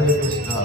हरे कृष्णा।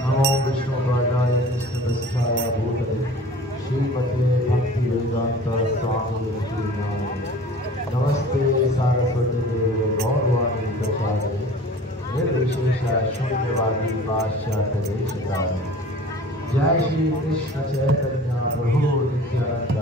नमो विष्णुपादाय कृष्णपृष्ठाय भूतले श्रीमते भक्ति वेदांत स्वामी नामिने। नमस्ते सारस्वती देवे गौरवाणी प्रसादे निर्विशेष शून्यवादी पाश्चात्य देशकाले। जय श्री कृष्ण चैतन्य प्रभु नित्यानंद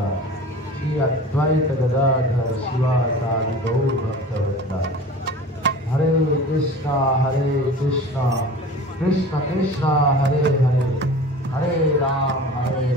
श्री अद्वैत गदाधर शिवासादि गौर भक्तवृंदा। हरे कृष्णा कृष्ण कृष्ण हरे हरे, हरे राम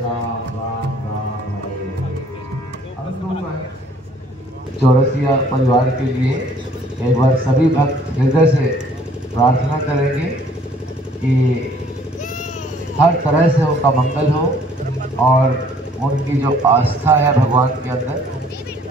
राम राम हरे हरे। हम लोग चौरसिया परिवार के लिए एक बार सभी भक्त हृदय से प्रार्थना करेंगे कि हर तरह से उनका मंगल हो और उनकी जो आस्था है भगवान के अंदर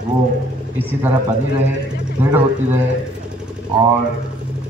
वो इसी तरह बनी रहे, दृढ़ होती रहे और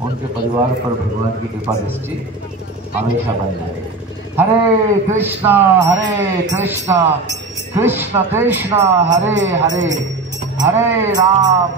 उनके परिवार पर भगवान की कृपा दृष्टि हमेशा बनी रहे। हरे कृष्णा कृष्ण कृष्ण हरे हरे, हरे राम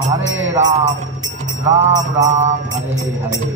राम राम हरे हरे।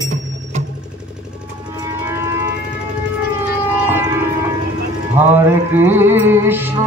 हरे कृष्ण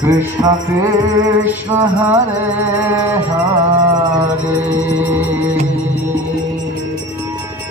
कृष्ण कृष्ण हरे हरे,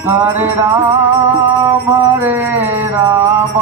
हरे राम राम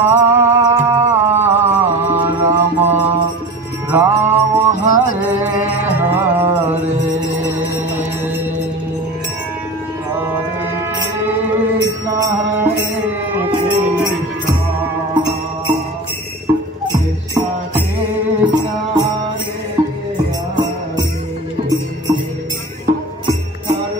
राम हरे हरे।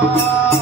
Ram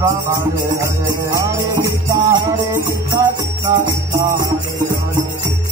राम हरे हरे हरे कृष्णा कृष्णा कृष्णा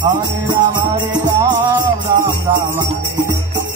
हरे राम राम राम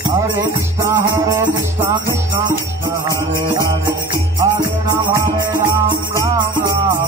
हरे कृष्णा कृष्णा कृष्णा हरे हरे हरे राम राम राम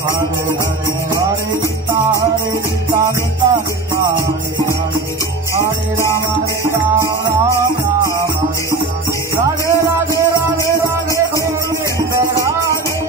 हरे हरे हरे कृष्णा कृष्णा कृष्णा हरे हरे हरे राम राम राम हरे राधे राधे राधे राधे गोविंद राधे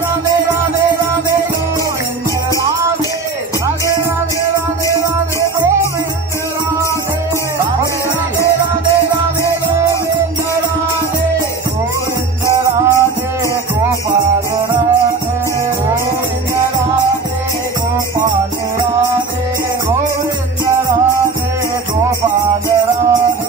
राधे राधे राधे गोविंद राधे राधे राधे राधे राधे गोविंद राधे राधे राधे राधे राधे गोविंद राधे गोविंद राधे गोपाल राधे गोविंद राधे गोपाल राधे गोविंद राधे गोपाल राधे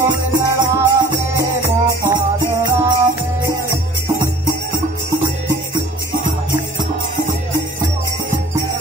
गोविंद राधे गोपाल राधे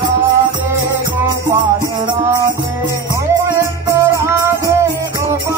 राधे गोपाल राधे गोविंद राधे गोपाल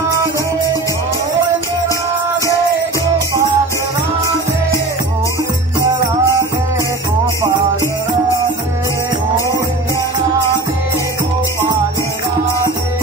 राधे गोविंद राधे गोपाल राधे गोविंद राधे गोपाल राधे गोविंद राधे गोपाल राधे।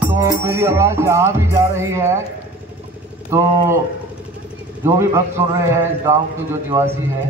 तो मेरी आवाज जहाँ भी जा रही है तो जो भी भक्त सुन रहे हैं इस गांव के जो निवासी हैं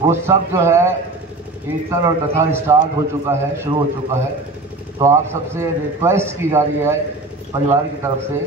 वो सब जो है कीर्तन और कथा स्टार्ट हो चुका है, शुरू हो चुका है। तो आप सबसे रिक्वेस्ट की जा रही है परिवार की तरफ से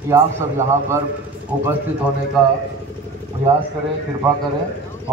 कि आप सब यहाँ पर उपस्थित होने का प्रयास करें, कृपा करें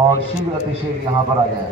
और शीघ्र अतिशीघ्र यहाँ पर आ जाएं।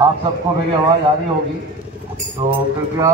आप सबको मेरी आवाज़ आ रही होगी तो कृपया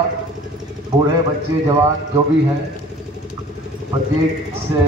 बूढ़े बच्चे जवान जो भी हैं प्रत्येक से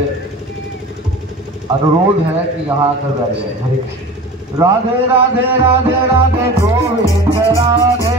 अनुरोध है कि यहाँ आकर बैठ जाए। हरे कृष्ण। राधे राधे राधे राधे गोविंद राधे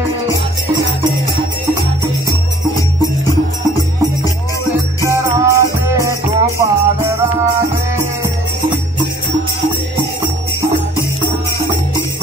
गोविंद राधे गोपाल राधे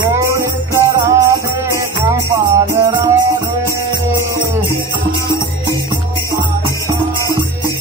गोविंद राधे गोपाल राधे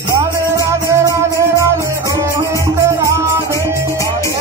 राधे राधे राधे राधे गोविंद राधे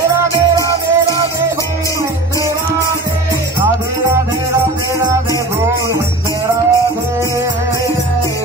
राधे राधे राधे गोविंद राधे राधे राधे राधे राधे गोविंद राधे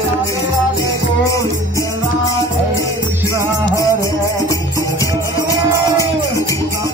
राधे राधे गोविंद राधे कृष्ण हरे कृष्ण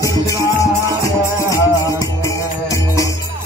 कृष्ण हरे हरे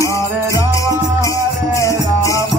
हरे राम राम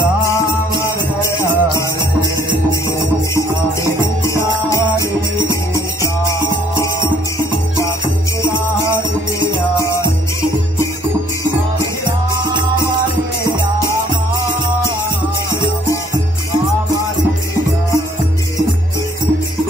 राम हरे हरे हरे कृष्ण कृष्ण हरे हरे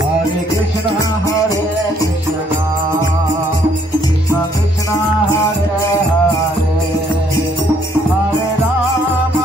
हरे कृष्ण हरे कृष्ण कृष्ण कृष्ण हरे हरे हरे राम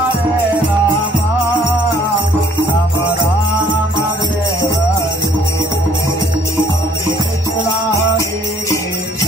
राम राम हरे हरे हरे कृष्ण हरे कृष्ण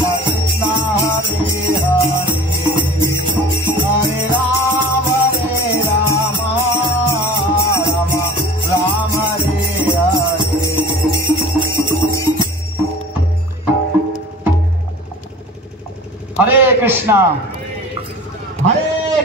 कृष्ण हरे हरे हरे राम राम हरे हरे। हरे कृष्णा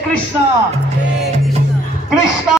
कृष्णा कृष्णा